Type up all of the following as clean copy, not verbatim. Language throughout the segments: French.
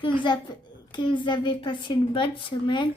que vous avez passé une bonne semaine.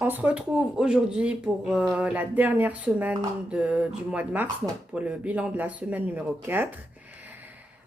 On se retrouve aujourd'hui pour la dernière semaine du mois de mars, donc pour le bilan de la semaine numéro 4.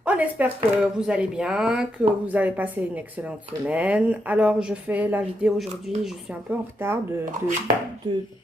On espère que vous allez bien, que vous avez passé une excellente semaine. Alors, je fais la vidéo aujourd'hui, je suis un peu en retard de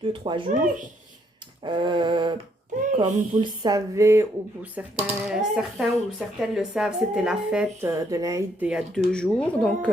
2-3 jours. Comme vous le savez, ou certains ou certaines le savent, c'était la fête de l'Aïd il y a 2 jours. Donc,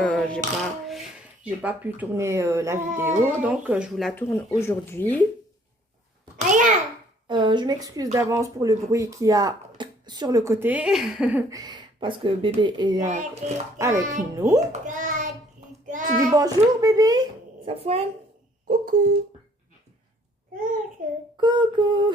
j'ai pas pu tourner la vidéo. Donc, je vous la tourne aujourd'hui. Je m'excuse d'avance pour le bruit qu'il y a sur le côté. Parce que bébé est avec nous. Tu dis bonjour bébé, Safouane. Coucou. Coucou.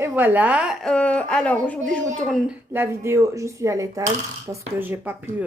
Et voilà. Alors aujourd'hui je vous tourne la vidéo. Je suis à l'étage parce que j'ai pas pu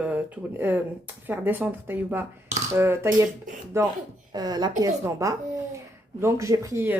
faire descendre Taïeb dans la pièce d'en bas. Donc j'ai pris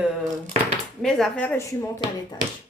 mes affaires et je suis montée à l'étage.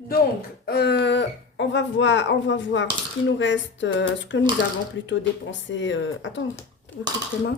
Donc on va voir ce qui nous reste, ce que nous avons plutôt dépensé. Attends, recoupe tes mains.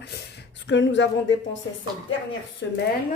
Ce que nous avons dépensé cette dernière semaine.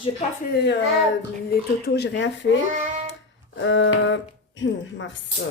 J'ai pas fait les totos, j'ai rien fait. Mars.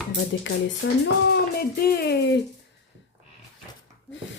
On va décaler ça. Non, m'aider.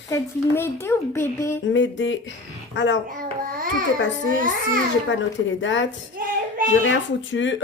T'as dit m'aider ou bébé? M'aider. Alors, tout est passé ici. J'ai pas noté les dates. J'ai rien foutu.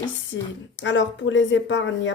Ici. Alors, pour les épargnes, il n'y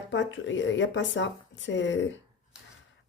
a pas ça. C'est...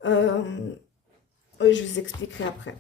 oui, je vous expliquerai après.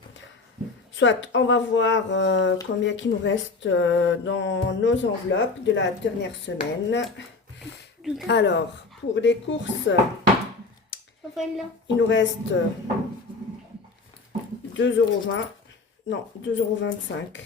Soit, on va voir combien il nous reste dans nos enveloppes de la dernière semaine. Alors, pour les courses, il nous reste 2,20 €. Non, 2,25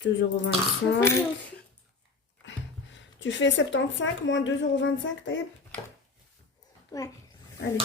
€. 2,25 €. Tu fais 75 moins 2,25 €, Taïeb? Ouais. Allez.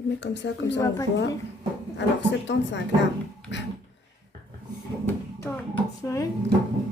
Mets comme ça on voit. Alors, 75 là. 75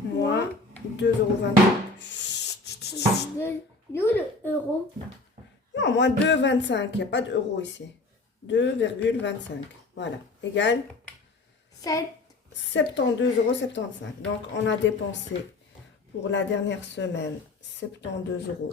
Moins 2,25 €. Euro. Non, moins 2,25. Il n'y a pas d'euros ici. 2,25. Voilà. Égal 72,75 €. Donc, on a dépensé pour la dernière semaine 72 €.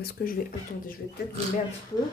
Est-ce que je vais... Attendez, je vais peut-être zoomer un petit peu.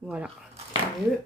Voilà. Mieux.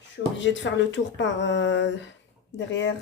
Je suis obligée de faire le tour par derrière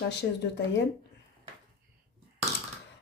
la chaise de Taïeb.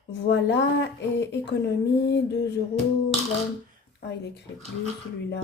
Voilà. Et économie 2,20 €. Ah, il écrit plus celui-là.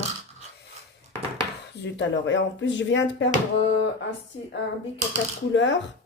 Zut alors. Et en plus, je viens de perdre un bic à 4 couleurs.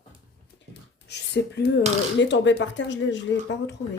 Je sais plus. Il est tombé par terre. Je l'ai pas retrouvé.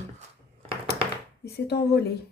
Il s'est envolé.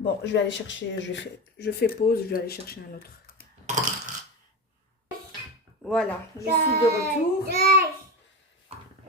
Bon, je vais aller chercher. Je fais pause. Je vais aller chercher un autre. Voilà. Je suis de retour.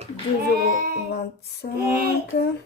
2,25 €.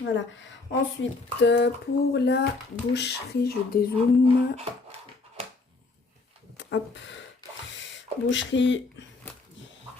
Voilà. Ensuite, pour la boucherie, je dézoome. Hop. Boucherie,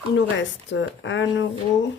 il nous reste 1,30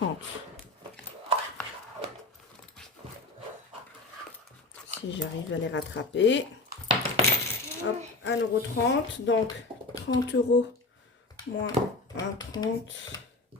€. Si j'arrive à les rattraper. Hop, 1,30 €. Donc, 30 € moins 1,30 €.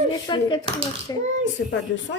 Je n'ai pas 87. C'est pas 200,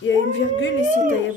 il y a une virgule ici, Taïeb.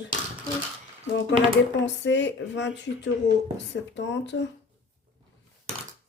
Donc, on a dépensé 28,70 €.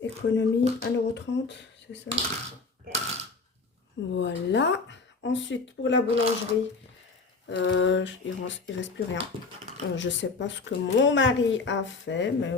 Économie, 1,30 €, c'est ça. Voilà. Ensuite, pour la boulangerie, il reste plus rien. Je sais pas ce que mon mari a fait, mais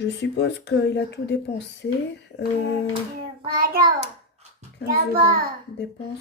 je suppose qu'il a tout dépensé. 15 € dépense.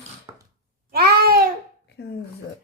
15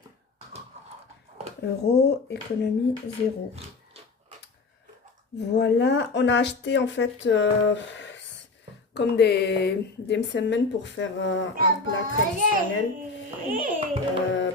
€, économie 0. Voilà, on a acheté en fait comme des msemen pour faire un plat traditionnel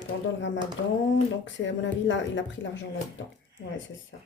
pendant le ramadan. Donc c'est à mon avis là, il a pris l'argent là-dedans. Ouais, c'est ça.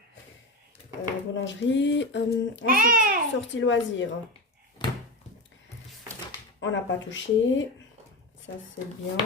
boulangerie. Ensuite, sortie loisirs. On n'a pas touché. Ça, c'est bien.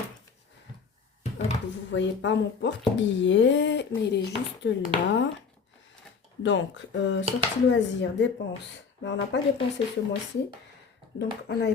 Hop, vous voyez pas mon porte-billet, mais il est juste là. Donc, sortie loisirs, dépenses. Mais on n'a pas dépensé ce mois-ci. Donc, on a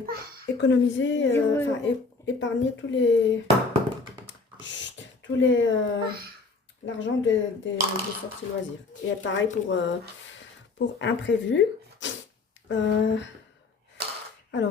économisé, enfin, épargné l'argent des sorties loisirs. Et pareil pour imprévu. Alors,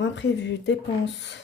imprévu, dépenses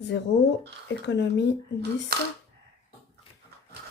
0, économie 10.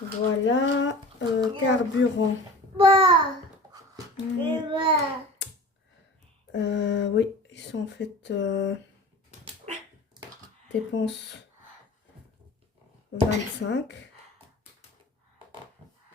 Voilà, carburant. Oui, ils sont en fait dépenses 25.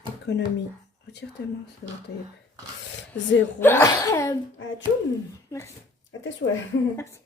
Économie. Retire tes mains, ça va tailler. 0. Tchoum. Merci. À tes souhaits. Merci.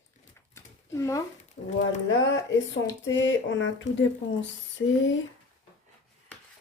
Maman. Voilà, et santé, on a tout dépensé.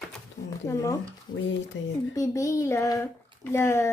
Attendez. Maman. Oui, taillé. Le bébé, il a...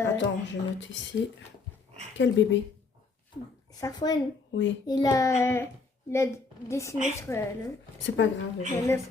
Attends, je note ici. Quel bébé? Safouane. Oui. Il a dessiné sur elle. C'est pas grave. Merci.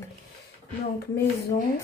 Donc, maison.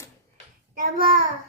Là-bas.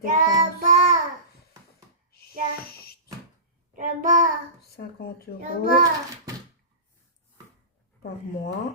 Dépenses. Là-bas. 50 € Là-bas. par mois.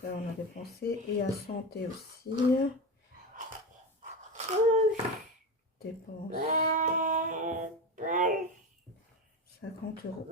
Ça, on a dépensé. Et à santé aussi. Dépenses. 50 €.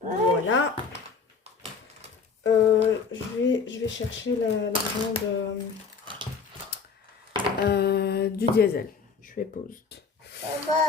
Voilà. Je vais chercher l'argent du diesel. Je fais pause.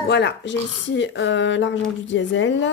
Voilà, j'ai ici l'argent du diesel.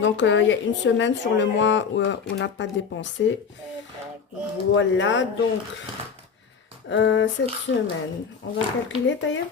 Donc, il y a une semaine sur le mois où on n'a pas dépensé. Voilà, donc, cette semaine, on va calculer, Taïeb?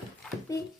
Oui.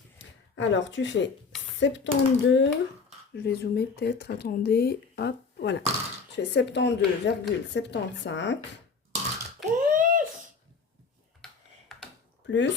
Alors, tu fais 72. Je vais zoomer peut-être, attendez. Hop, voilà. Tu fais 72,75. Plus.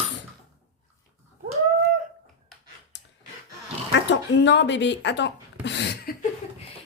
Attends, non bébé, attends.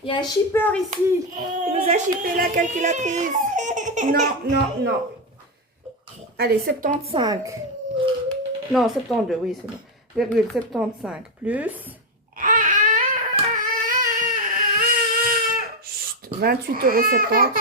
Il y a un shipper ici. Il nous a shippé la calculatrice. Non, non, non. Allez, 75. Non, 72, oui, c'est bon. Virgule 75 plus. Chut, 28,70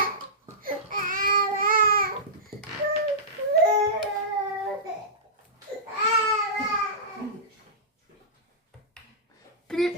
€. Puis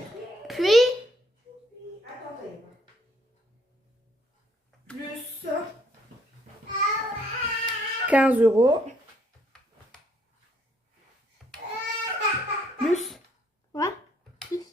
Plus 15 €. Plus. ouais. Plus.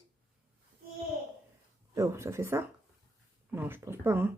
Oh, ça fait ça? Non, je pense pas. Hein.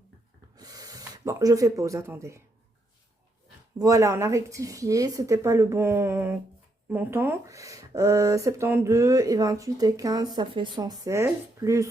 Bon, je fais pause, attendez. Voilà, on a rectifié. C'était pas le bon montant. 72 et 28 et 15, ça fait 116. Plus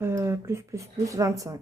25.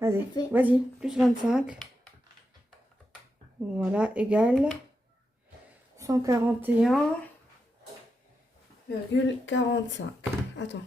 Vas-y, vas-y, plus 25. Voilà, égal 141,45. Attends.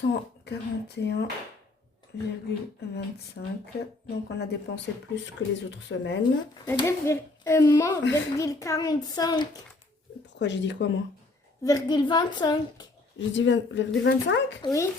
141,25. Donc, on a dépensé plus que les autres semaines. Moi, virgule 45. Pourquoi j'ai dit quoi, moi? Virgule 25. J'ai dit virgule 25? Oui.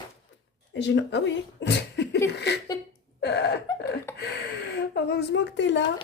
Et j'ai... Ah oui. Heureusement que tu es là.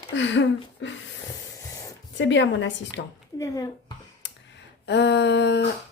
C'est bien, mon assistant. De rien.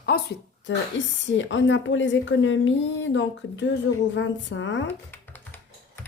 Ensuite, ici, on a pour les économies, donc 2,25 €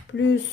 plus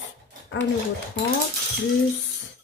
1,30 €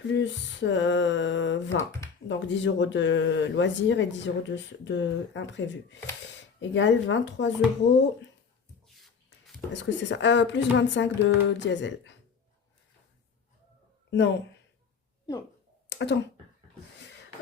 plus 20. Donc 10 € de loisirs et 10 € de imprévu. Égale 23 €. Est-ce que c'est ça? Plus 25 de diesel. Non. Non. Attends.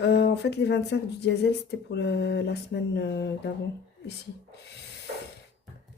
En fait, les 25 du diesel, c'était pour la semaine d'avant, ici.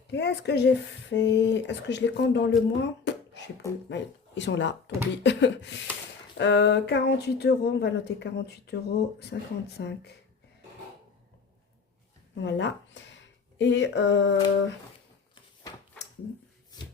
Qu'est-ce que j'ai fait? Est-ce que je les compte dans le mois? Je sais plus. Mais ils sont là, tant pis. 48 euros, on va noter 48 euros 55. Voilà. Et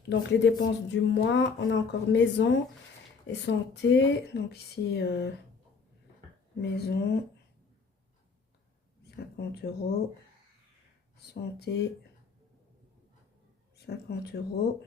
donc les dépenses du mois, on a encore maison et santé. Donc ici, maison, 50 euros. Santé, 50 euros.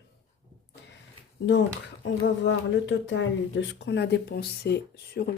Donc, on va voir le total de ce qu'on a dépensé sur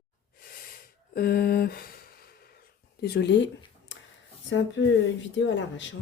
le... désolée, c'est un peu une vidéo à l'arrache. Hein.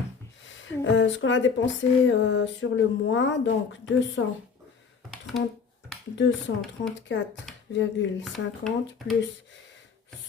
Ce qu'on a dépensé sur le mois, donc 234,50 plus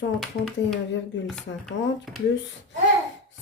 131,50 plus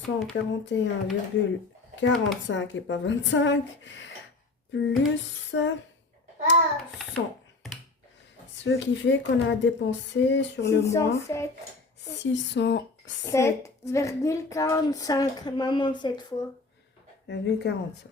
141,45 et pas 25 plus 100. Ce qui fait qu'on a dépensé sur le mois 607,45. Maman, cette fois. 45.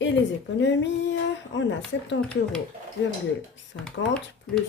Et les économies, on a 70 euros, 50 plus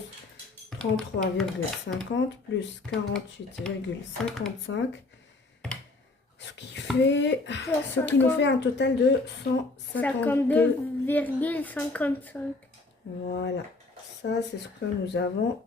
33,50 plus 48,55. Ce qui nous fait un total de 152,55. Voilà, ça c'est ce que nous avons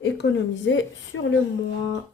économisé sur le mois.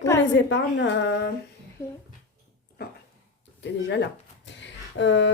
Pour les épargnes, c'est déjà là.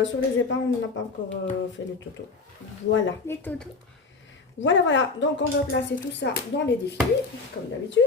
Sur les épargnes, on n'a pas encore fait le toto. Voilà. Les totos. Voilà, voilà. Donc on va placer tout ça dans les défis, comme d'habitude.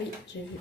Oui, j'ai vu.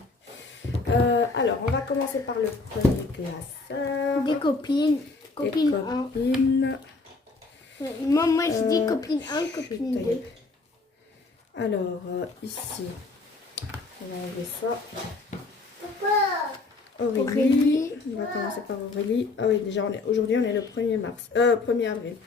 Alors, on va commencer par le premier classeur. Des copines. Copine 1. Moi, je dis copine 1, copine 2. Alors, ici, on va enlever ça. Aurélie. On va commencer par Aurélie. Ah oui, déjà, aujourd'hui, on est le 1er mars. 1er avril.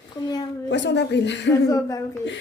Poisson d'avril. Poisson d'avril.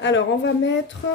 Alors, on va mettre...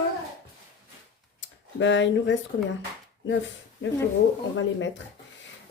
Bah, il nous reste combien? 9 euros. On va les mettre.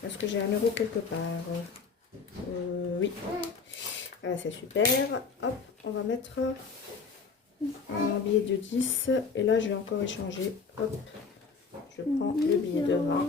Parce que j'ai 1 euro quelque part. Oui. Ah, c'est super. Hop, on va mettre un billet de 10. Et là, je vais encore échanger. Hop, je prends le billet de 20.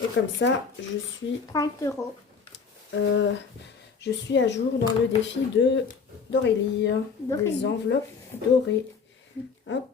Et comme ça, je suis 30 euros. Je suis à jour dans le défi d'Aurélie. Des enveloppes dorées. Hop,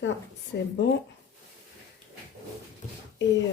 ça c'est bon. Et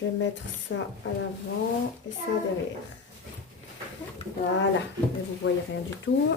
je vais mettre ça à l'avant et ça derrière. Voilà, mais vous voyez rien du tout.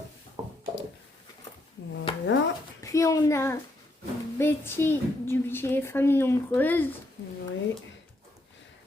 Voilà. Puis on a Betty du budget famille nombreuse. Oui.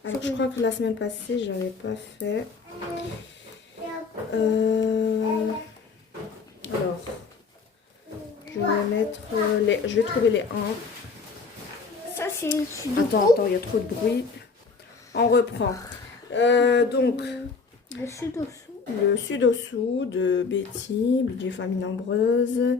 Alors je crois que la semaine passée, je n'avais pas fait. Alors, je vais mettre je vais trouver les 1. Ça c'est Attends, il y a trop de bruit. On reprend. Donc, le sud-dessous. Le sud-dessous de Betty, budget famille nombreuse.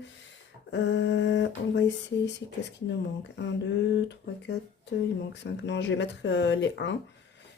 On va essayer ici, qu'est-ce qui nous manque? 1, 2, 3, 4, il manque 5. Non, je vais mettre les 1.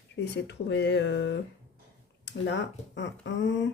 Je vais essayer de trouver là, 1.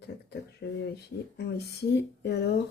Tac, tac, je vérifie. 1 ici. Et alors,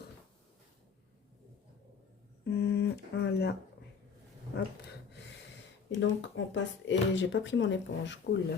1 là. Hop. Et donc, on passe. Et j'ai pas pris mon éponge. Cool.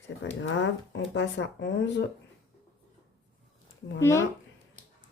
C'est pas grave. On passe à 11. Voilà. Non.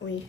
Oui.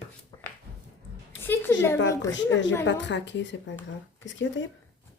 Si tu l'avais pris J'ai pas normalement. traqué, c'est pas grave. Qu'est-ce qu'il y a, Taïeb?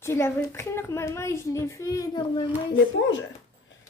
Tu l'avais pris normalement et je l'ai fait normalement ici. L'éponge?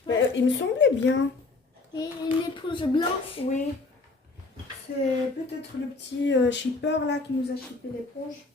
Ben, il me semblait bien. Et une éponge blanche. Oui. C'est peut-être le petit shipper là qui nous a shippé l'éponge.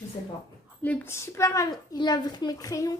Je sais pas. Le petit super, il a avec mes crayons.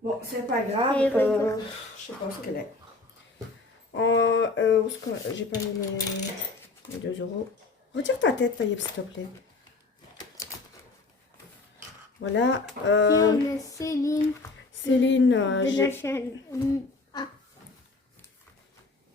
Bon, c'est pas grave. Et regarde. Je sais pas où ce qu'elle est. J'ai pas mis les 2 euros. Retire ta tête, Taïeb, s'il te plaît. Voilà. Et on a Céline Céline, de la chaîne. Ah.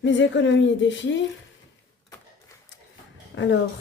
mes économies et défis. Alors,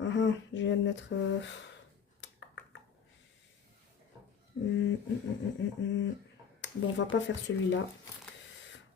je viens de mettre Bon, on va pas faire celui-là.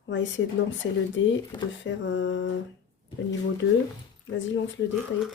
On va essayer de lancer le dé, de faire le niveau 2. Vas-y, lance le dé, Taïeb.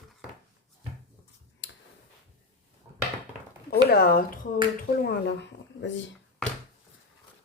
Oh là, trop loin là. Vas-y.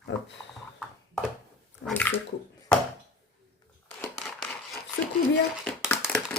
Hop. Allez, secoue. Secoue bien.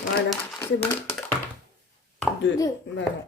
Voilà, c'est bon. 2. Bah non.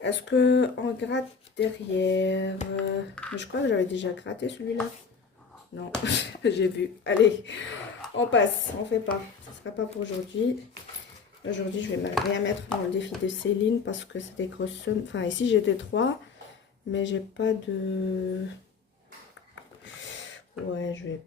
Est-ce que on gratte derrière? Je crois que j'avais déjà gratté celui-là. Non, j'ai vu. Allez, on passe. On fait pas. Ce sera pas pour aujourd'hui. Aujourd'hui, je vais rien mettre dans le défi de Céline parce que c'est des grosses sommes. Enfin, ici, j'étais 3. Mais j'ai pas de... Ouais, je vais...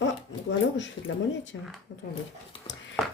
Oh, ou alors je fais de la monnaie, tiens.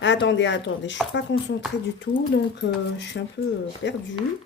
Attendez. Je suis pas concentrée du tout, donc je suis un peu perdue.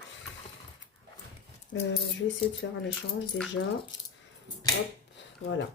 Je vais essayer de faire un échange déjà. Hop, voilà.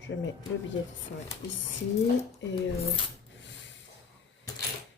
Je mets le billet de 5 ici. Et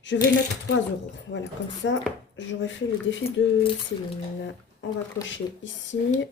je vais mettre 3 €. Voilà, comme ça, j'aurai fait le défi de Céline. On va cocher ici.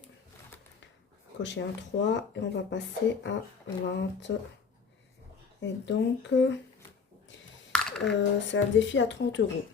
Cocher un 3 et on va passer à 20. Et donc, c'est un défi à 30 €.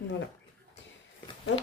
Voilà. Hop.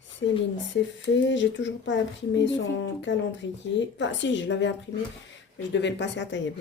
Céline, c'est fait. J'ai toujours pas imprimé son calendrier. Enfin, si, je l'avais imprimé, mais je devais le passer à tailler.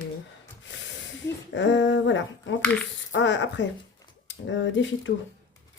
Voilà. En plus, après, défi tout.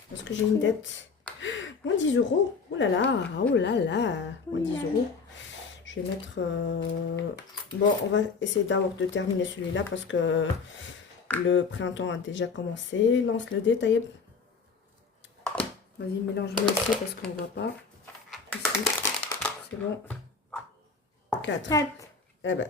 Parce que j'ai une dette. Moins 10 €. Oh là là, moins 10 €. Je vais mettre... Bon, on va essayer d'abord de terminer celui-là parce que le printemps a déjà commencé. Lance le dé, Taïeb. Vas-y, mélange-le ici parce qu'on ne voit pas. Ici, c'est bon. 4. Eh ben.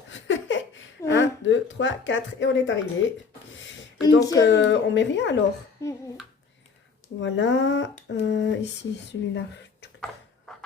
1, 2, 3, 4. Et on est arrivé. Et donc, on met rien alors. Voilà. Ici, celui-là.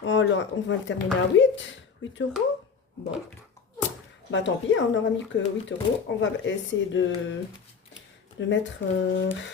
Oh là, on va le terminer à 8 €. Bon. Bah tant pis, hein, on aura mis que 8 €. On va essayer de mettre...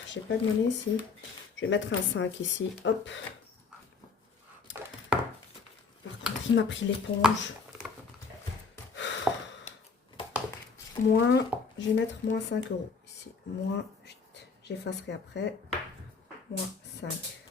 j'ai pas de monnaie ici. Je vais mettre un 5 ici. Hop. Par contre, il m'a pris l'éponge. Moins... Je vais mettre moins 5 € ici. Moins... J'effacerai après. Moins 5.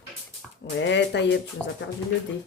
Ouais, Taïeb, tu nous as perdu le dé.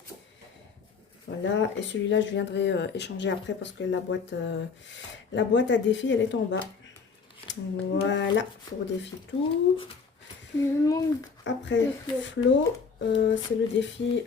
Voilà, et celui-là, je viendrai échanger après parce que la boîte à défi, elle est en bas. Voilà, pour défi tout. Après, Flo, c'est le défi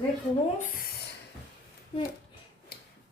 réponse.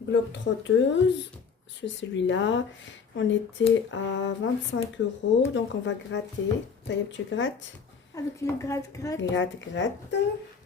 Globe trotteuse, c'est celui-là. On était à 25 €, donc on va gratter. Taïeb, tu grattes? Avec le gratte-gratte. Gratte.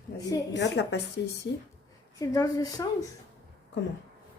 Vas-y, gratte la pastille ici. C'est dans ce sens? Comment?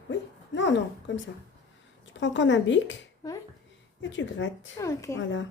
Oui? Non, comme ça. Tu prends comme un bic. Ouais. Et tu grattes. Ah, ok. Voilà.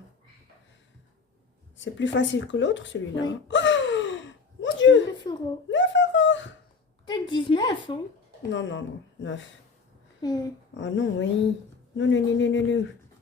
C'est plus facile que l'autre, celui-là. Oui. Oh, mon Dieu! 9 €. 9 €. Peut-être 19, hein? Non, 9. Mm. Oh non, oui. Non.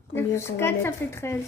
Combien qu'on va 4, mettre? ça fait 13.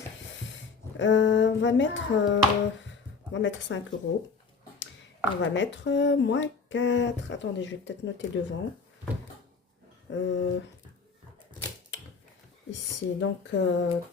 On va mettre 5 €. On va mettre moins 4. Attendez, je vais peut-être noter devant. Ici, donc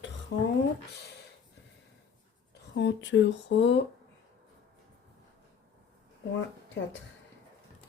30 € moins 4.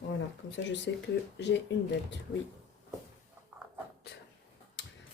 Voilà, comme ça je sais que j'ai une dette. Oui.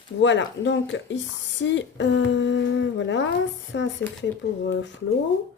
Voilà, donc ici, voilà, ça c'est fait pour Flo.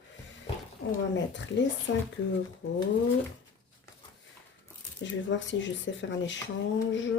On va mettre les 5 €. Je vais voir si je sais faire un échange.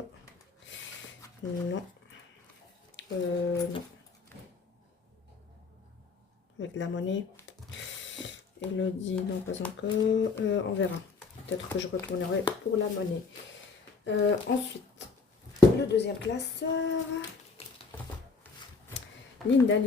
Non. Non. Avec la monnaie. Elodie, non, pas encore. On verra. Peut-être que je retournerai pour la monnaie. Ensuite, le deuxième classeur. Linda.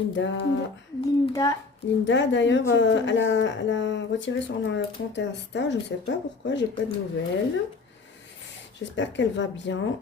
Linda, d'ailleurs, elle a retiré son compte Insta. Je ne sais pas pourquoi, j'ai pas de nouvelles. J'espère qu'elle va bien.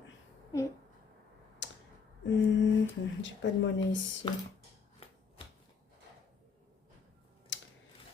J'ai pas de monnaie ici.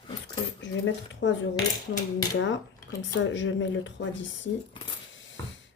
Est-ce que je vais mettre 3 € dans Linda. Comme ça, je mets le 3 d'ici.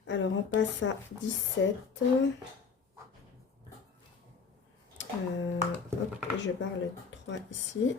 Alors, on passe à 17. Hop, et je barre le 3 ici.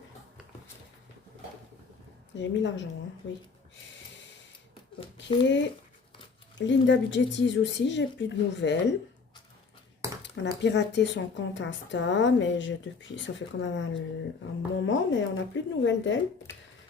J'ai mis l'argent, hein, oui. Ok. Linda Budgetise aussi, j'ai plus de nouvelles. On a piraté son compte Insta, mais depuis, ça fait quand même un moment, mais on n'a plus de nouvelles d'elle.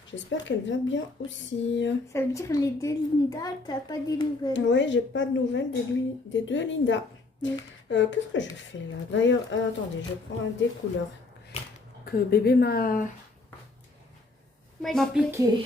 J'espère qu'elle va bien aussi. Ça veut dire les deux Linda, t'as pas des nouvelles? Oui, j'ai pas de nouvelles des deux Linda. Mm. Qu'est-ce que je fais là? D'ailleurs, attendez, je prends des couleurs que bébé m'a piqué.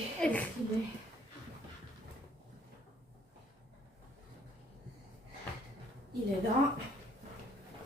Il est là.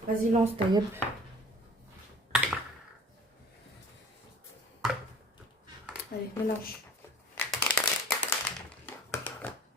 Vas-y, lance ta yep. Allez, mélange.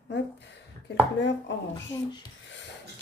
Hop. Quelle couleur? Orange.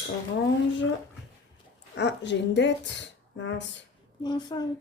Orange. Ah, j'ai une dette. Mince. Moins 5.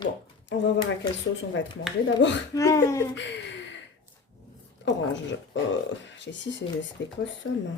Bon, on va voir à quelle sauce on va être mangé d'abord. Ouais. Orange. J'ai ici, c'est des grosses sommes.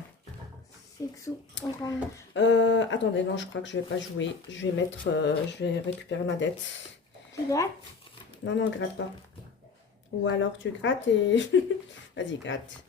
C'est sous orange. Attendez, non, je crois que je vais pas jouer. Je vais mettre, je vais récupérer ma dette. Tu grattes? Non, non, gratte pas. Ou alors tu grattes et... Vas-y, gratte.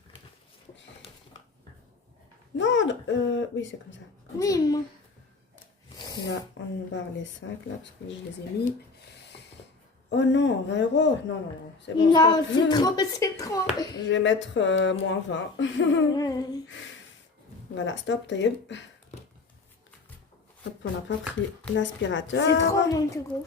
Non, oui, c'est comme ça. Oui, moi. Là, on barre les 5, là, parce que je les ai mis. Oh non, 20 €. Non, non, non, c'est bon. Non, stop. c'est trop, c'est trop. Je vais mettre moins 20. Ouais. Voilà, stop, taille. Hop, on n'a pas pris l'aspirateur. C'est trop, 20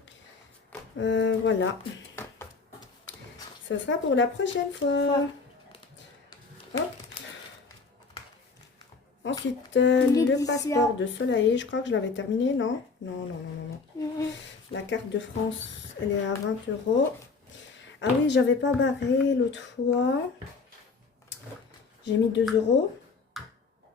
€. Voilà. Ce sera pour la prochaine fois. Hop. Ensuite, le Laetitia. passeport de Soleil. Je crois que je l'avais terminé, non? Non, non, non, non, non. Mhm. La carte de France, elle est à 20 €. Ah oui, j'avais pas barré l'autre fois. J'ai mis 2 €.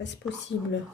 Est-ce possible?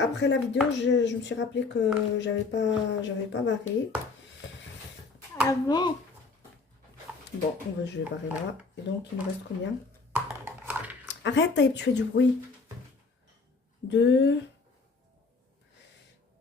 Après la vidéo, je me suis rappelé que j'avais pas barré. Avant. Bon, je vais barrer là. Et donc, il me reste combien? Arrête, Taïb, tu fais du bruit. 2,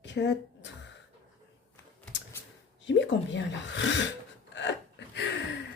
4. J'ai mis combien là?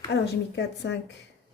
Alors, j'ai mis 4, 5,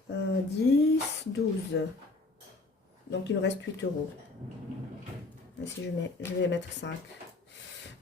10, 12. Donc, il nous reste 8 €. Et si je vais mettre 5.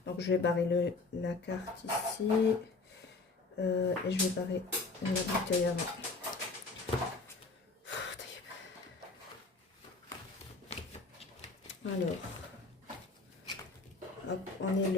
Donc, je vais barrer la carte ici. Et je vais barrer la bouteille avant. Alors, hop, on est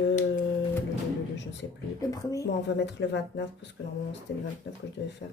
je ne sais plus. Le premier. Bon, on va mettre le 29 parce que normalement c'était le 29 que je devais faire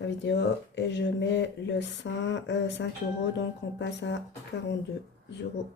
la vidéo. Et je mets le 5 €, donc on passe à 42 €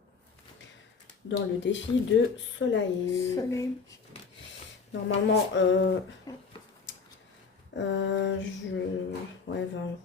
dans le défi de Soleil. Normalement, ouais, 20 €.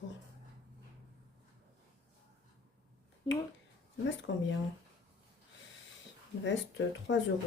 Non. Il me reste combien? Il me reste 3 €.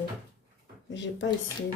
J'ai pas ici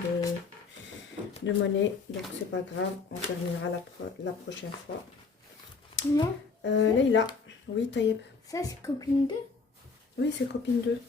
de monnaie, donc c'est pas grave. On terminera la prochaine fois. Non. Leïla. Oui, Taïeb. Ça, c'est copine 2. Oui, c'est copine 2.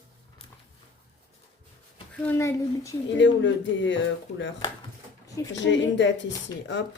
On a le petit. Il est où le des couleurs? J'ai J'ai une dette ici. Hop.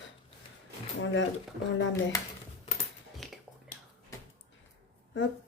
On la met. Hop.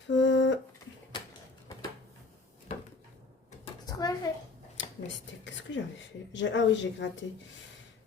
Mais c'était... Qu'est-ce que j'avais fait? Ah oui, j'ai gratté.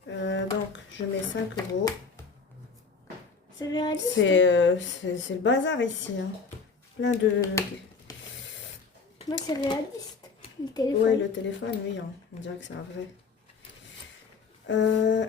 Donc, je mets 5 €. C'est réaliste. C'est le bazar ici. Hein. Plein de... Moi, c'est réaliste. Le téléphone. Ouais, le téléphone, oui. Hein. On dirait que c'est un vrai.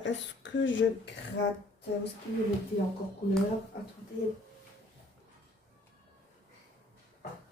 Est-ce que je gratte? Où est-ce qu'il était encore couleur? Attendez.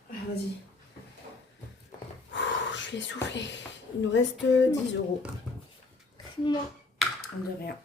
Vas-y. Je suis essoufflée. Il nous reste 10 €. Non. De rien.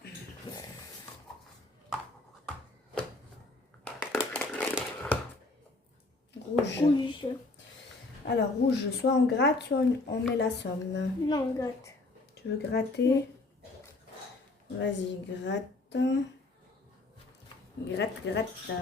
Rouge. Alors, rouge, soit on gratte, soit on met la somme. Non, on gratte. Tu veux gratter? Vas-y, gratte. Gratte, gratte.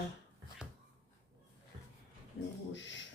Le rouge.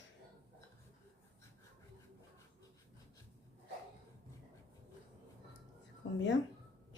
C'est combien?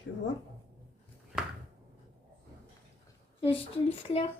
Tu vois? Je suis là.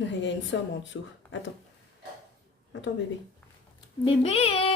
Il y a une somme en dessous. Attends. Attends, bébé. Bébé!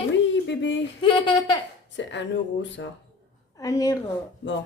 Oui, bébé. C'est 1 euro, ça. 1 euro. Bon,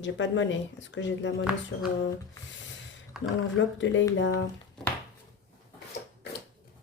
j'ai pas de monnaie. Est-ce que j'ai de la monnaie sur dans l'enveloppe de Leïla?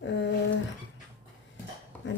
1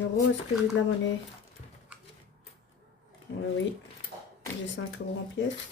euro, est-ce que j'ai de la monnaie? Oui. J'ai 5 euros en pièces.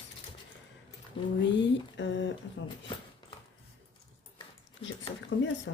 Oui. Attendez. Ça fait combien ça?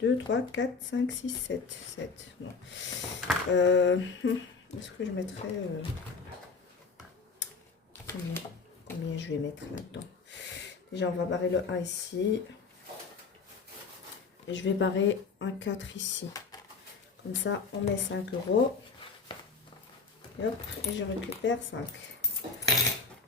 2, 3, 4, 5, 6, 7. 7. Non. Est-ce que je mettrais... Combien je vais mettre là-dedans? Déjà, on va barrer le 1 ici. Et je vais barrer un 4 ici. Comme ça, on met 5 euros. Et hop, et je récupère 5.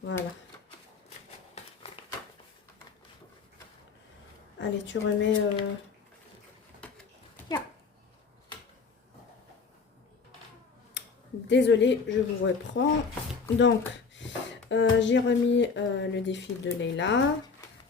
Voilà. Allez, tu remets... Yeah. Désolée, je vous reprends. Donc, j'ai remis le défi de Leïla.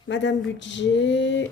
Madame Budget.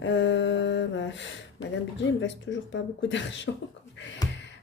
Madame Budget, il me reste toujours pas beaucoup d'argent.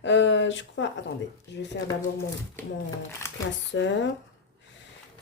Je crois... Attendez, je vais faire d'abord mon classeur.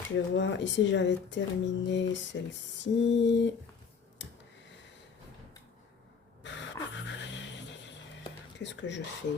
Je vais voir. Ici, j'avais terminé celle-ci. Qu'est-ce que je fais?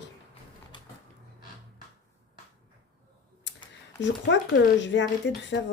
Je crois que je vais arrêter de faire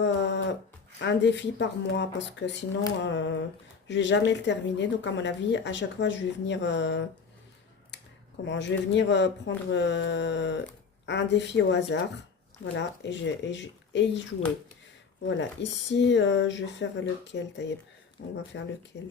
un défi par mois parce que sinon, je vais jamais le terminer. Donc, à mon avis, à chaque fois, je vais venir... Je vais venir prendre un défi au hasard. Voilà, et y jouer. Voilà, ici, je vais faire lequel, Taïeb? On va faire lequel?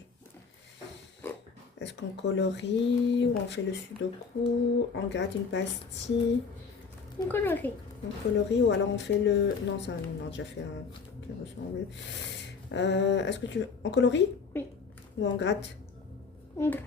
Est-ce qu'on colorie ou on fait le sudoku? On gratte une pastille? On colorie. On colorie ou alors on fait le... Non, ça, on a déjà fait un qui ressemble. Est-ce que tu veux... On colorie? Oui. Ou on gratte? On gratte.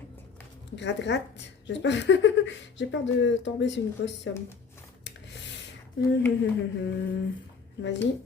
Gratte, gratte. J'espère... J'ai peur de tomber sur une grosse somme. Vas-y.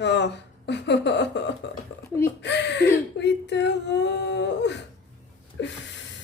Oh. 8. 8 euros.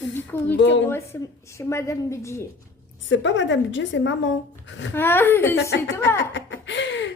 Du coup, 8 Bon. euros, c'est Madame Budget. C'est pas Madame Budget, c'est maman. Ah, c'est toi.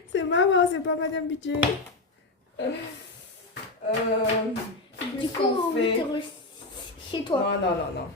C'est maman, c'est pas Madame Budget. Du coup, 8 euros chez toi. Non, non, non, non.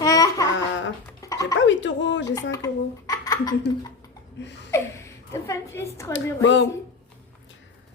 Ah, Ah, j'ai pas 8 euros, j'ai 5 euros. t'as pas plus 3 euros Bon. ici.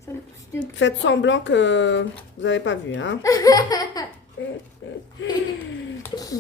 Ça me pousse de... Faites semblant que vous avez pas vu, hein.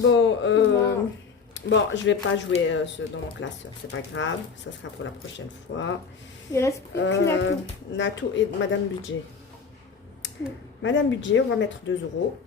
Bon, bon, je vais pas jouer dans mon classeur, c'est pas grave, ça sera pour la prochaine fois. Il reste plus que Natou. Natou et Madame Budget. Madame Budget, on va mettre 2 euros.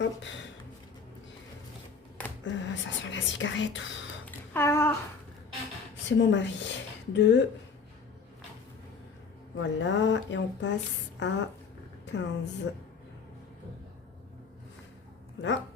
Hop. Ça sent la cigarette. Ah, C'est mon mari. 2. Voilà, et on passe à 15. Voilà.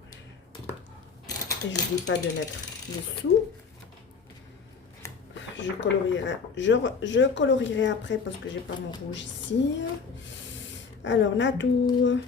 Et je n'oublie pas de mettre les sous. Je colorierai, je colorierai après parce que j'ai pas mon rouge ici. Alors, Natou.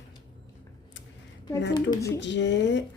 Natou budget.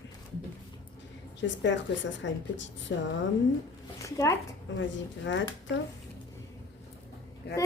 J'espère que ça sera une petite somme. tu grattes. Vas-y, gratte.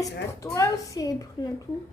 C'est pour toi ou c'est pour Natou?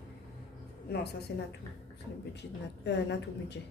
Non, ça c'est Natou. C'est le budget de Natou budget.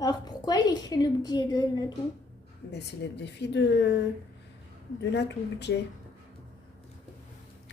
Alors pourquoi il écrit le budget de Natou? Ben, c'est le défi de Natou budget.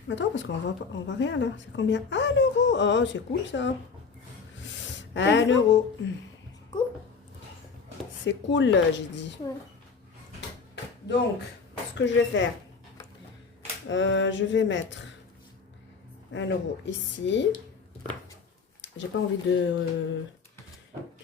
Attends, parce qu'on voit rien là. C'est combien? 1 euro. Oh, c'est cool ça. 1 euro. Cool. C'est cool, j'ai dit. Ouais. Donc, ce que je vais faire, je vais mettre 1 euro ici. J'ai pas envie de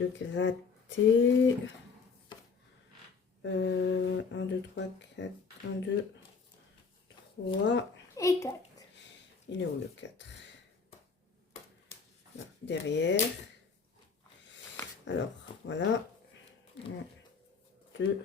gratter. 1, 2, 3, 4. 1, 2, 3. Et 4. Il est où le 4? Là, derrière. Alors, voilà. 1, 2,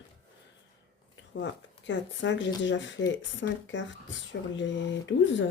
3, 4, 5. J'ai déjà fait 5 cartes sur les 12.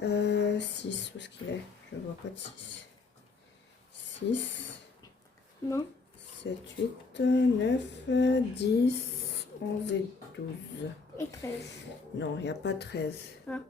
6, où est-ce qu'il est? Je ne vois pas de 6. 6. Non. 7, 8, 9, 10, 11 et 12. Et 13. Non, il n'y a pas 13. Ah.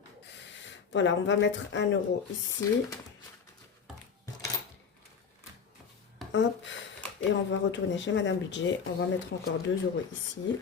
Voilà, on va mettre 1 euro ici. Hop. Et on va retourner chez Madame Budget. On va mettre encore 2 euros ici.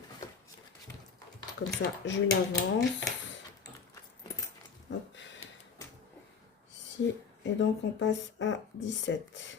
Comme ça, je l'avance. Hop. Ici. Et donc, on passe à 17.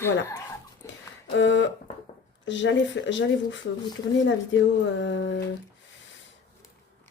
Voilà. J'allais vous tourner la vidéo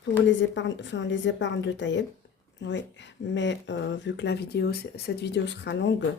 pour les épargnes de Taïeb. Oui, mais vu que cette vidéo sera longue,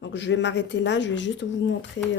donc je vais m'arrêter là. Je vais juste vous montrer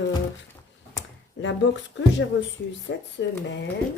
la box que j'ai reçue cette semaine.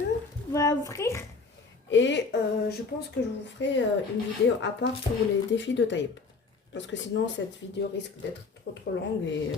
On va ouvrir. Et je pense que je vous ferai une vidéo à part pour les défis de Taïeb. Parce que sinon, cette vidéo risque d'être trop longue et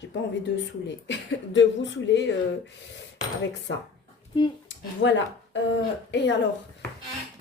j'ai pas envie de saouler, de vous saouler avec ça. Voilà. Et alors,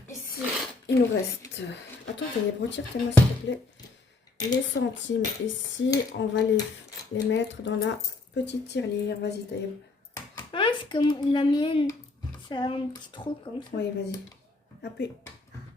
ici, il nous reste... Attends, Taïeb, retire-moi s'il te plaît. Les centimes ici, on va les mettre dans la petite tirelire. Vas-y, Taïeb. Ah, c'est comme la mienne. Ça a un petit trou comme ça. Oui, vas-y. Appuie.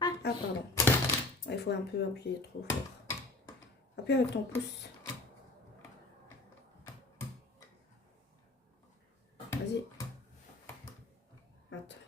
Ah, Pardon. Il faut un peu appuyer trop fort. Appuie avec ton pouce. Vas-y. Attends.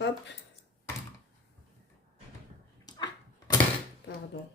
Hop. Pardon.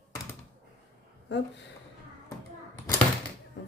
Hop.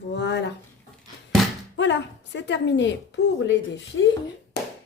Voilà. Voilà, c'est terminé pour les défis.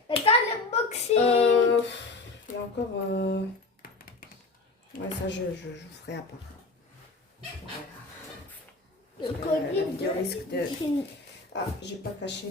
et t'as l'unboxing. Il y a encore... Ouais, ça, je ferai à part. Voilà. Le Parce que collier la vidéo risque de... de... Ah, j'ai pas caché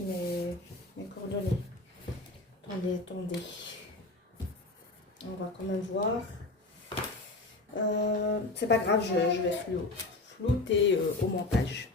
mes coordonnées. Attendez. On va quand même voir. C'est pas grave, je vais flouter au montage.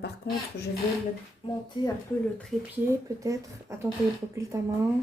Par contre, je vais monter un peu le trépied, peut-être. Attends, recule ta main.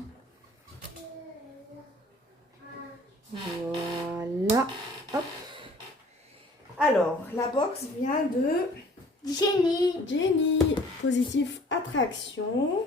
Voilà. Hop. Alors, la box vient de Jenny. Positive Attraction.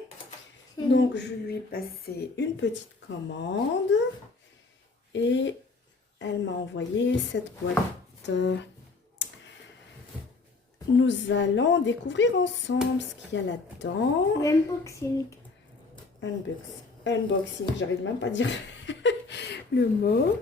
Donc, je lui ai passé une petite commande. Et elle m'a envoyé cette boîte. Nous allons découvrir ensemble ce qu'il y a là-dedans. L'unboxing. Unboxing, j'arrive même pas à dire le mot.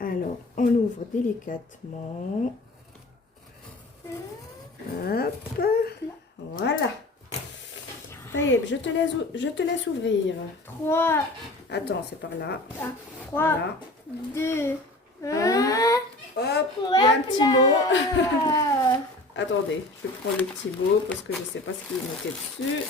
Alors, on ouvre délicatement. Hop. Voilà. Taïeb, je te laisse ouvrir. 3. Attends, c'est par là. 3, Voilà. 2, 1. Hop, il y a un petit mot. Attendez, je prends le petit mot parce que je ne sais pas ce qu'il est noté dessus.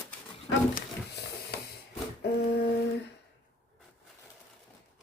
Hop.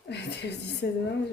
17 mars,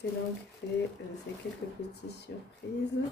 t'ai donc fait quelques petites surprises.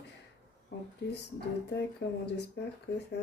En plus de ta commande, j'espère que ça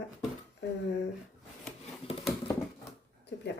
te plaira.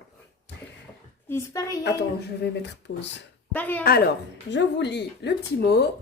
J'espère qu'il y a Attends, je vais mettre pause. pas rien. Alors, je vous lis le petit mot.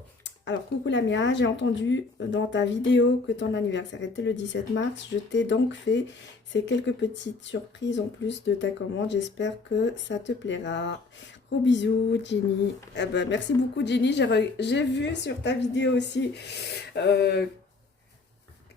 Alors, coucou Lamia, j'ai entendu dans ta vidéo que ton anniversaire était le 17 mars. Je t'ai donc fait ces quelques petites surprises en plus de ta commande. J'espère que ça te plaira. Gros bisous, Jenny. Eh ben, merci beaucoup, Jenny. J'ai vu sur ta vidéo aussi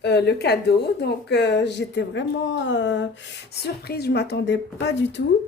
le cadeau. Donc, j'étais vraiment surprise. Je ne m'attendais pas du tout.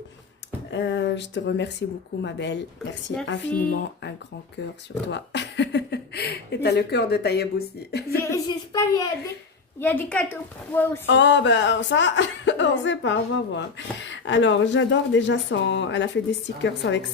Je te remercie beaucoup, ma belle. Merci infiniment. Un grand cœur sur toi. Et tu as le cœur de Taïeb aussi. J'espère qu'il y a des cadeaux pour moi aussi. Oh, ben ça, on sait pas, on va voir. Alors, j'adore déjà elle a fait des stickers avec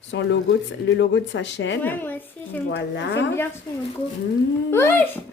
son logo, le logo de sa chaîne. Ouais, moi aussi Voilà. J'aime bien son logo.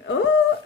Oh,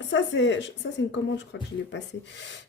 ça c'est une commande, je crois que je l'ai passée.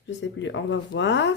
Je sais plus. On va voir.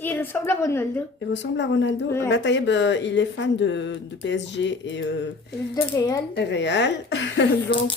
Il ressemble à Ronaldo. Il ressemble à Ronaldo. Ouais. Bah, Taïeb, il est fan de PSG et De Real. Real. Donc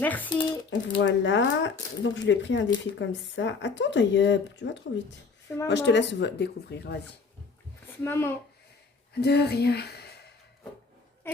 Merci. voilà. Donc je lui ai pris un défi comme ça. Attends Taïeb, tu vas trop vite. C'est maman. Moi je te laisse découvrir, vas-y. C'est maman. De rien.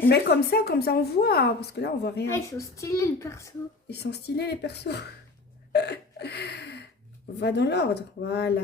Mais comme ça on voit, parce que là on voit rien. Ah, ils sont stylés le perso. Ils sont stylés les persos. Va dans l'ordre, voilà.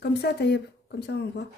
Comme ça Taïeb, comme ça on voit.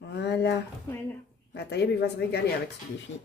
Voilà. Voilà. Bah, Taïeb il va se régaler avec ce défi.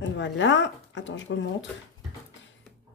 Voilà. Attends, je remonte.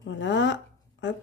Voilà. Hop.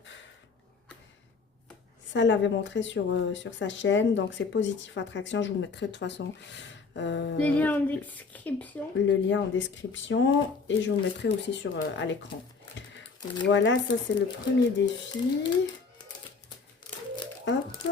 Ça l'avait montré sur sa chaîne. Donc c'est Positive Attraction. Je vous mettrai de toute façon Le lien en description. le lien en description. Et je vous mettrai aussi à l'écran. Voilà, ça c'est le premier défi. Hop.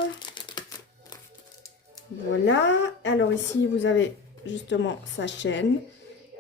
Voilà. Alors ici vous avez justement sa chaîne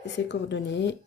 et ses coordonnées.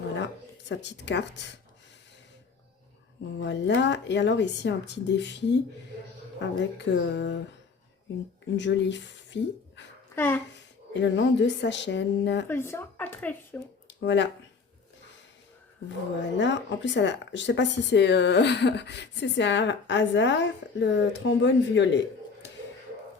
Voilà, sa petite carte. Voilà. Et alors ici un petit défi avec une jolie fille. Ah, Et le nom de sa chaîne. position attraction. Voilà. Voilà. En plus, je sais pas si c'est si c'est un hasard, le trombone violet.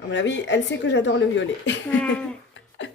À mon avis, elle sait que j'adore le violet. Ouais.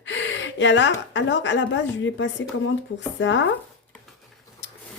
Et alors, à la base, je lui ai passé commande pour ça.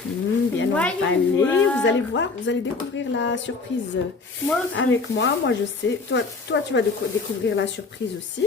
Bien Voyons emballé. voir. Vous allez voir, vous allez découvrir la surprise Moi aussi. avec moi. Moi, je sais. Toi tu vas découvrir la surprise aussi.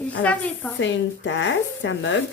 Je ne Alors, savais pas. c'est une tasse, c'est un mug.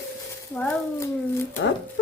Waouh. Hop.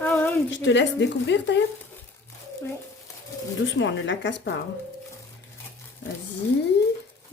Ah ouais, Je te laisse découvrir, Taïeb. Ouais. Doucement, ne la casse pas. Hein. Vas-y.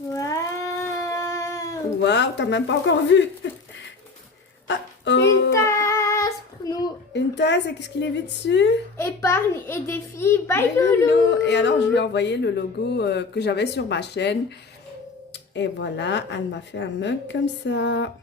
Waouh. Waouh, t'as même pas encore vu. Ah, oh. Une tasse pour nous. Une tasse, et qu'est-ce qu'il est vu dessus? Épargne et défi. Bye Bye, Loulou. Loulou. Et alors, je lui ai envoyé le logo que j'avais sur ma chaîne. Et voilà, elle m'a fait un mug comme ça.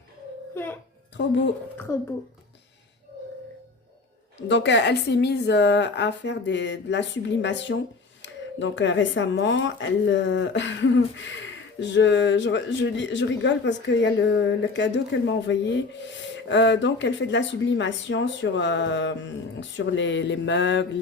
Ouais. Trop beau. Trop beau. Donc, elle s'est mise à faire de la sublimation. Donc, récemment, elle... je rigole parce qu'il y a le cadeau qu'elle m'a envoyé. Donc, elle fait de la sublimation sur les mugs,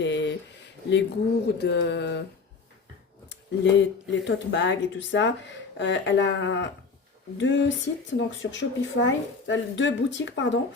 les gourdes, les tote bags et tout ça. Elle a deux sites, donc sur Shopify, deux boutiques, pardon.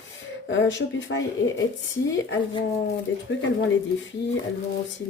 Shopify et Etsy, elles vendent des trucs, elles vendent les défis, elles vendent aussi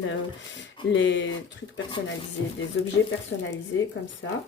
les trucs personnalisés, des objets personnalisés comme ça.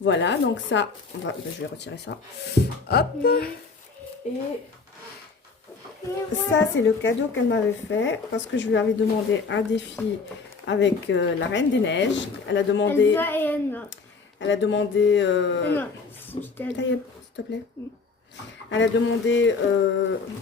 Voilà, donc ça, je vais retirer ça. Hop. Et ça, c'est le cadeau qu'elle m'avait fait parce que je lui avais demandé un défi avec la Reine des Neiges. Elle a demandé... Elsa et Anna. Elle a demandé... Anna, si je t'ai Taïeb, s'il te plaît. Elle a demandé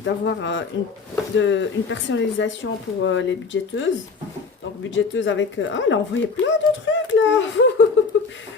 d'avoir une personnalisation pour les budgéteuses. Donc budgéteuse avec... oh, elle a envoyé plein de trucs là.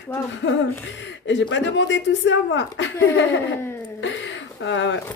Waouh. Et j'ai pas demandé tout ça moi.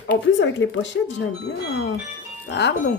En plus avec les pochettes, j'aime bien. Pardon.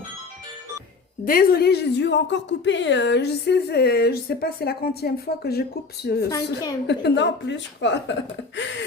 Désolée, j'ai dû encore couper. Je sais pas, c'est la 40e fois que je coupe ce... Cinquième. Non, plus je crois.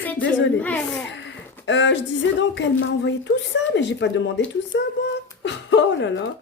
Septième. Désolée. Ouais. Je disais donc, elle m'a envoyé tout ça, mais j'ai pas demandé tout ça, moi. Oh là là.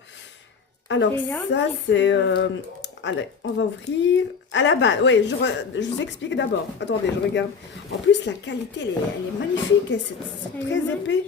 Alors, ça, c'est... allez, on va ouvrir. À la base, oui, je vous explique d'abord. Attendez, je regarde. En plus, la qualité, elle est magnifique. C'est très épais.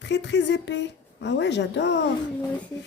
Très, très épais. Ah ouais, j'adore. Moi aussi.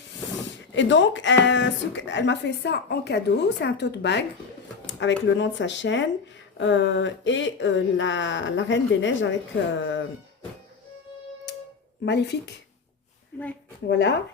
Et donc, elle m'a fait ça en cadeau. C'est un tote bag avec le nom de sa chaîne. Et la Reine des Neiges avec Maléfique. Ouais. Voilà.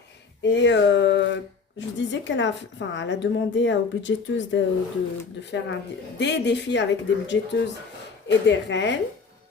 Et je vous disais qu'elle a demandé aux budgéteuses de faire des défis avec des budgéteuses et des reines.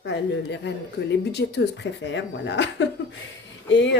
Enfin, les reines que les budgéteuses préfèrent, voilà. Et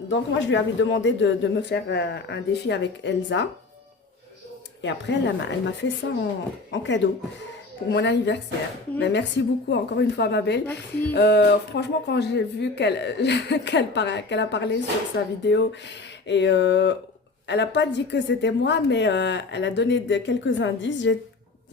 donc moi je lui avais demandé de me faire un défi avec Elsa. Et après elle m'a fait ça en cadeau. pour mon anniversaire. Mais merci beaucoup encore une fois, ma belle. Merci. Franchement, quand j'ai vu qu'elle qu'elle a parlé sur sa vidéo et elle n'a pas dit que c'était moi, mais elle a donné quelques indices.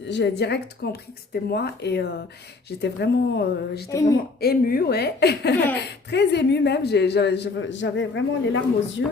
J'ai direct compris que c'était moi et j'étais vraiment émue, ouais. Très émue même. J'avais vraiment les larmes aux yeux.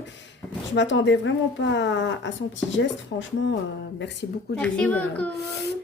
Je m'attendais vraiment pas à son petit geste. Franchement, merci beaucoup, Merci Jenny. beaucoup.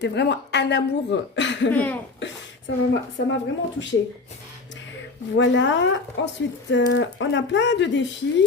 T'es vraiment un amour. Ça m'a vraiment touchée. Voilà. Ensuite, on a plein de défis.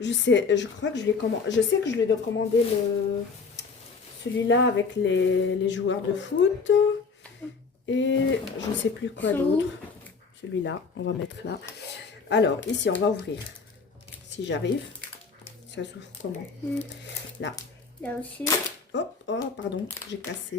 Je crois que je vais commander. Je sais que je lui ai commandé celui-là avec les joueurs de foot. Et je ne sais plus quoi d'autre. Celui-là, on va mettre là. Alors, ici, on va ouvrir. Si j'arrive. Ça s'ouvre comment? Là. Là aussi. Hop, oh, pardon, j'ai cassé.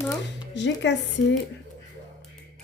Non. J'ai cassé.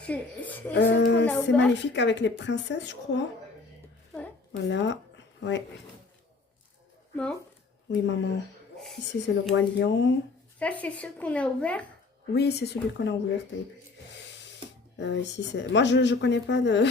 C'est ce qu'on a ouvert. Maléfique avec les princesses, je crois. Ouais. Voilà. Ouais. Non. Oui, maman. Ici, c'est le roi lion. Ça, c'est ce qu'on a ouvert. Oui, c'est celui qu'on a ouvert. Ici, c'est... Moi, je ne connais pas de...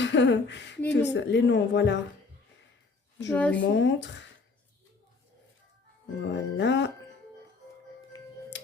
Les tout noms. ça. Les noms, voilà. Je Moi vous aussi. montre. Voilà.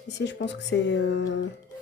Ici, je pense que c'est...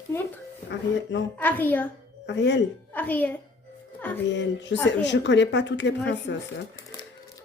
Montre. Ariel. Non, Aria. Ariel. Ariel. Ariel. Ariel. Je connais pas toutes les Moi aussi. princesses. Hein.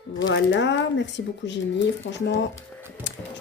Voilà. Merci beaucoup, Jenny. Franchement,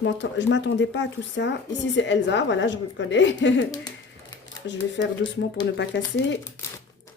je m'attendais pas à tout ça. Ici, c'est Elsa. Voilà, je reconnais. Je vais faire doucement pour ne pas casser.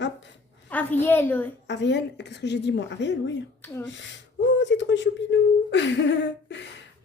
Hop. Ariel, ouais. Ariel. Qu'est-ce que j'ai dit, moi? Ariel, oui. Ouais. Oh, c'est trop choupinou.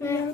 Ouais.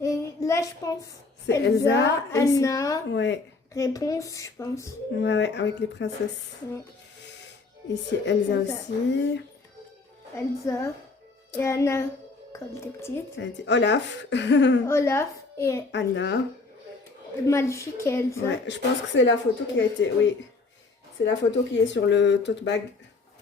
Et là, je pense. C'est Elsa. Et ici- Anna. Ouais. Réponse, je pense. Ouais, avec les princesses. Ouais. Ici, Elsa Elsa. aussi. Elsa. Et Anna, quand elle était petite. Elle dit Olaf. Olaf et Anna. Maléfique et Elsa. Ouais, je pense que c'est la photo qui a été... Oui. C'est la photo qui est sur le tote bag.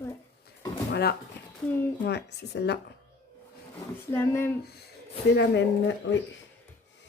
Ouais. Voilà. Hmm, Ouais, c'est celle-là. c'est la même. C'est la même, oui.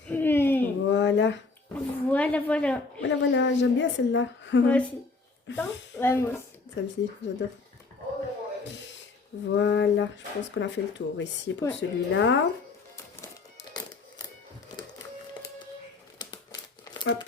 Hmm, Voilà. voilà, voilà. Voilà, voilà. J'aime bien celle-là. Moi aussi. Non? Ouais, moi aussi. Celle-ci, j'adore. Voilà. Je pense qu'on a fait le tour ici pour Ouais. celui-là. Hop.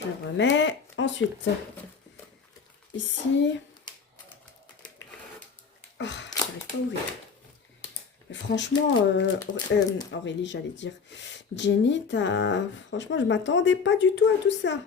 Je remets. Ensuite, ici. Ah, j'arrive pas à ouvrir. Mais franchement, Aurélie, j'allais dire. Jenny, franchement, je m'attendais pas du tout à tout ça.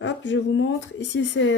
Hop, je vous montre. Ici, c'est...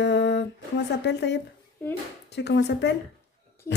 Comment ça s'appelle, Taïeb? Hmm? Tu sais comment ça s'appelle? Qui?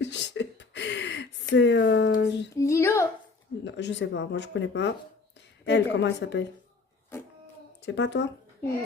Je sais pas. C'est... Lilo. non, je sais pas, moi je connais pas. Elle, Peut-être. comment elle s'appelle? C'est pas toi? Hmm.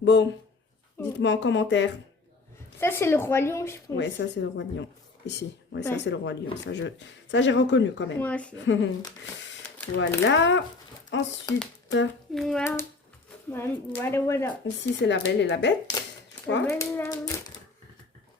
Bon, dites-moi en commentaire. Ça, c'est le roi lion, je pense. Ouais, ça c'est le roi lion. Ici, ouais, ça Ouais. c'est le roi lion. Ça j'ai reconnu quand même. Moi aussi. Voilà. Ensuite, Voilà. Voilà, voilà. ici c'est la belle et la bête, je crois. Voilà.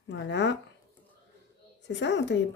Voilà. C'est ça, hein, Taïeb?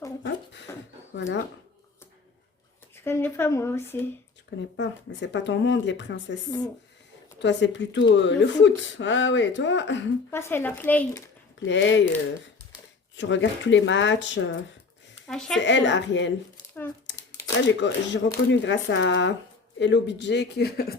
Bon. Hop. Voilà. Je connais pas moi aussi. Je connais pas, mais c'est pas ton monde, les princesses. Non. Toi, c'est plutôt Le le foot. Ah ouais, toi, Moi, c'est la play. play, tu regardes tous les matchs. À chaque C'est elle, fois. Ariel. Ah. Ça, j'ai reconnu grâce à Hello BJ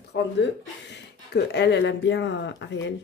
32 que elle aime bien Ariel.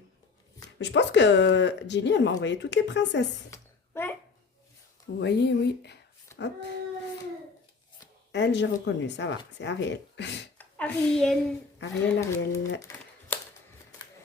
Mais je pense que Jenny, elle m'a envoyé toutes les princesses. Ouais. Vous voyez, oui. Hop. Elle, j'ai reconnu, ça va, c'est Ariel. Ariel. Ariel.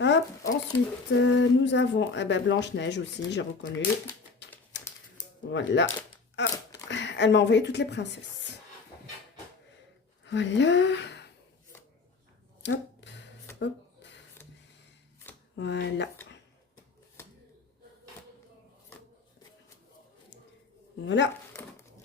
Hop, ensuite, nous avons Blanche-Neige aussi, j'ai reconnu. Voilà. Hop. Elle m'a envoyé toutes les princesses. Voilà. Hop, hop. Voilà. Voilà.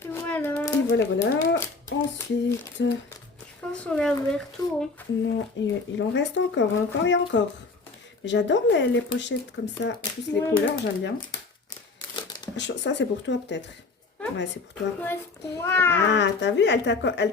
Voilà. Et voilà. Ensuite, Je pense qu'on a ouvert tout. Hein. non, il en reste encore et encore. J'adore les pochettes comme ça. En plus, les Ouais. couleurs, j'aime bien. Ça, c'est pour toi, peut-être. Ouais, c'est pour toi. Ouais, c'est pour moi. Ah, t'as vu, elle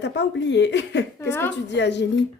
t'a pas oublié. Qu'est-ce Hein? que tu dis à Jenny?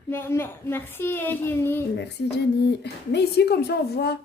Merci, Jenny. Merci Jenny. Mais ici, comme ça, on voit.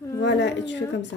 Voilà, et tu fais comme ça.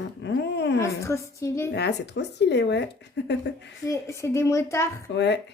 Ah, c'est trop stylé. Ah, c'est trop stylé, ouais. C'est des motards. Ouais.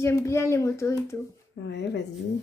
J'aime bien les motos et tout. Ouais, vas-y.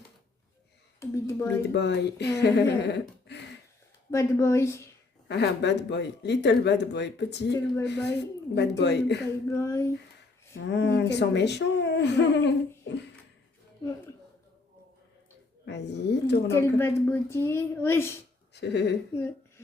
Bad boy. Bad boy. Bad boy. Ah, bad boy. Little bad boy. Petit. Little bad boy. Bad boy. Little bad boy. Ils sont méchants. Vas-y, tourne Little encore. bad body. Oui.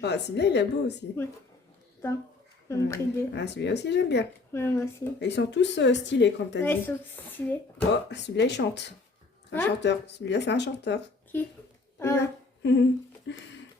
Ah, celui-là, il est beau aussi. Oui. Attends, j'en ai pris deux. Ah, celui-là aussi, j'aime bien. Ouais, moi aussi. Ils sont tous stylés, comme t'as Ouais, dit. ils sont stylés. Oh, celui-là, il chante. Un Hein? chanteur. Celui-là, c'est un chanteur. Qui? Celui-là.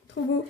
Trop beau.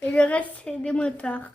Et le reste, c'est des motards.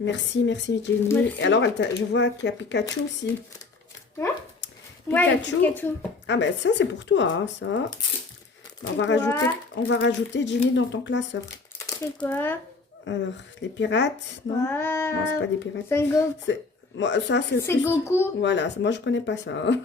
Merci, merci Jenny. Merci. Et alors, je vois qu'il y a Pikachu aussi. Hein? Ouais, Pikachu. Pikachu. Ah ben ça, c'est pour toi, hein, ça. C'est quoi? On va rajouter Jenny dans ton classeur. C'est quoi? Alors, les pirates, non? Non, c'est pas des pirates. Sengoku. Moi, ça, c'est C'est plus... Goku. Voilà, moi, je connais pas ça. Hein.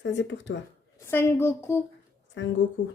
Ça, c'est pour toi. Sengoku. Sangoku.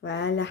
Voilà.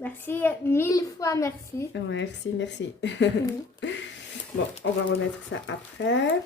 Merci, 1000 fois merci. Merci, merci. Bon, on va remettre ça après.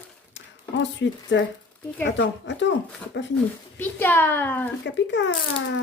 Ensuite, Pika. attends, c'est pas fini. Pika. Pika, pika,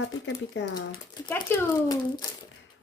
pika, pika. Pikachu.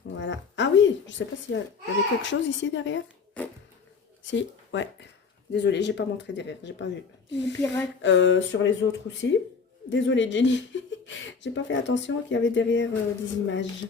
Voilà. Ah oui, je sais pas s'il y avait quelque chose ici derrière. Si, ouais. Désolée, j'ai pas montré derrière, j'ai pas vu. Les pirates. Sur les autres aussi. Désolée, Jenny. J'ai pas fait attention qu'il y avait derrière des images.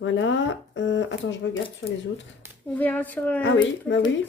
Voilà. Attends, je regarde sur les autres. On verra sur Ah oui, bah oui.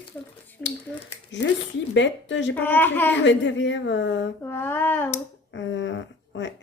Je suis bête. J'ai pas montré qu'il y avait derrière. Waouh. Ouais.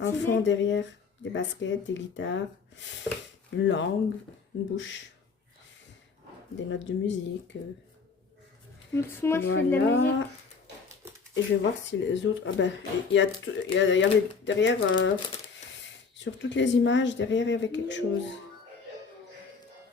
Un fond derrière. Des baskets, des guitares. Une langue. Une bouche. Des notes de musique. Moi, je fais de la musique. Et je vais voir si les autres... Ah ben, il y avait derrière... sur toutes les images, derrière, il y avait quelque chose.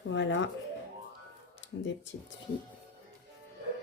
Voilà. Des petites filles.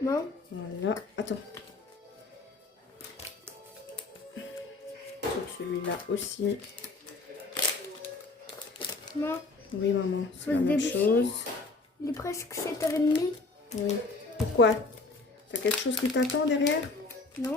Non. Voilà. Attends. Sur celui-là aussi. Non. Oui, maman, c'est Faut la se même dépêcher. chose. Il est presque 7h30. Oui. Pourquoi? T'as quelque chose qui t'attend derrière? Non.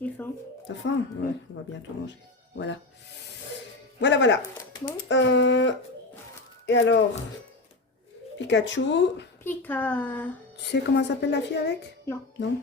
J'ai faim. T'as faim? Ouais, on va bientôt manger. Voilà. Voilà, voilà. Bon. Et alors, Pikachu. Pika. Tu sais comment s'appelle la fille avec? Non. Non?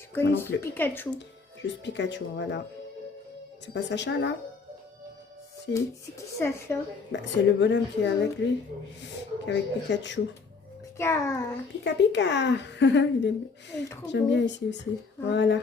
Je connais non plus. Pikachu. Juste Pikachu, voilà. C'est pas Sacha là? Si. C'est qui Sacha? Bah, c'est le bonhomme qui est avec lui. Qui est avec Pikachu. Pika. Pika Pika. Il est trop beau. J'aime bien ici aussi. Voilà.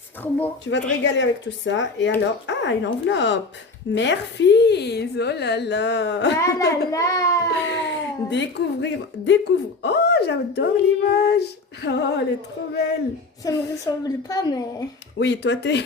C'est trop beau. Tu vas te régaler avec tout ça. Et alors, ah, une enveloppe. Mère-fils. Oh là là. Ah là là. Découvre. Oh, j'adore l'image. Oh, elle est trop belle. Ça me ressemble pas, mais... Oui, toi, t'as les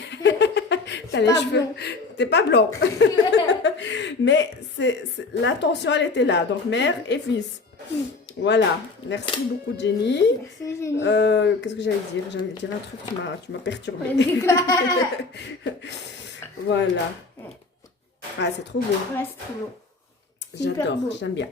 pas cheveux. blond. T'es pas blanc. Mais l'intention, elle était là. Donc, mère et fils. Voilà. Merci beaucoup, Jenny. Merci, Jenny. Qu'est-ce que j'allais dire? J'allais dire un truc, tu m'as perturbée. Ouais, Voilà. Ah, c'est trop beau. c'est trop beau. Super J'adore, beau. j'aime bien.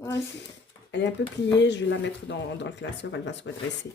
Moi aussi. Elle est un peu pliée, je vais la mettre dans le classeur, elle va se redresser.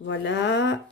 Voilà.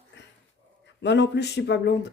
Moi non plus, je suis pas blonde.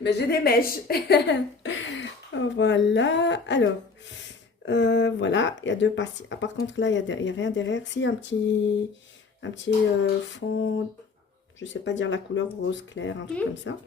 Mais j'ai des mèches. Voilà. Alors, voilà, il y a deux pastilles. Ah, par contre, là, il y a rien derrière. Si, un petit fond, je sais pas dire la couleur, rose clair, un truc comme ça.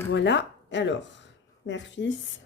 Voilà. Alors, mère-fils.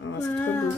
Oh, c'est trop beau.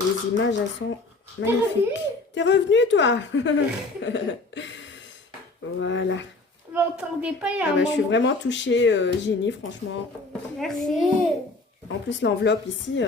Les images, elles sont magnifiques. T'es revenu, toi? Voilà. Je m'entendais pas il y a un Je moment. suis vraiment touchée, Jenny, franchement. Merci. En plus, l'enveloppe ici,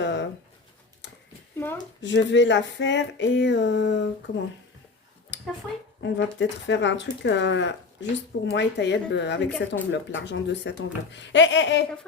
Non. je vais la faire et comment? Ça fait. On va peut-être faire un truc juste pour moi et Taïeb avec cette enveloppe, l'argent de cette enveloppe.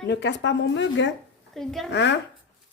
Ne casse pas mon mug, hein? Regarde. Hein?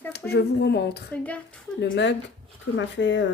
Ça fait. Je vous remontre Regarde. le mug que m'a fait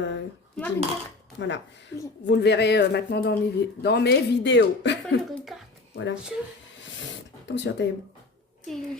Moi, Jenny. regarde. Voilà. Vous le verrez maintenant dans mes vidéos. Papa, le regarde. Voilà. Attention, Taïeb.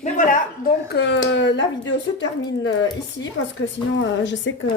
Mais voilà, donc la vidéo se termine ici parce que sinon je sais que...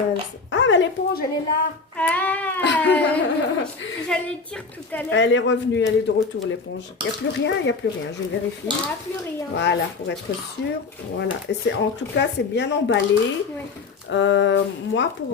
Ah, mais l'éponge, elle est là. Ah, j'allais dire tout à l'heure. Elle est revenue, elle est de retour, l'éponge. Il n'y a plus rien, il n'y a plus rien. Je vérifie. Il n'y a plus rien. Voilà, pour être sûr. Voilà. Et en tout cas, c'est bien emballé. Ouais. Moi, pour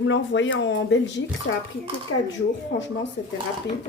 me l'envoyer en Belgique, ça a pris que 4 jours. Franchement, c'était rapide.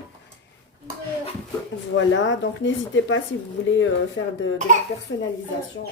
Voilà, donc n'hésitez pas si vous voulez faire de la personnalisation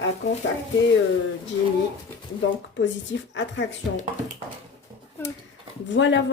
à contacter Jimmy, donc Positive Attraction. Voilà,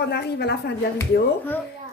on arrive à la fin de la vidéo.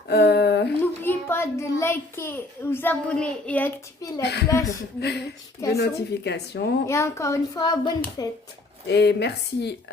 N'oubliez pas de liker, vous abonner et activer la cloche de notification. Et encore une fois, bonne fête. Et merci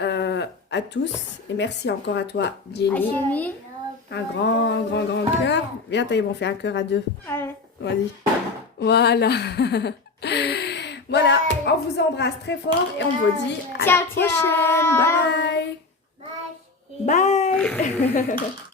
à tous. Et merci encore à toi, Jenny. Un grand cœur. Viens, Taïeb, on fait un cœur à deux. Vas-y. Voilà. Voilà, on vous embrasse très fort et on vous dit à la prochaine. Bye. Bye.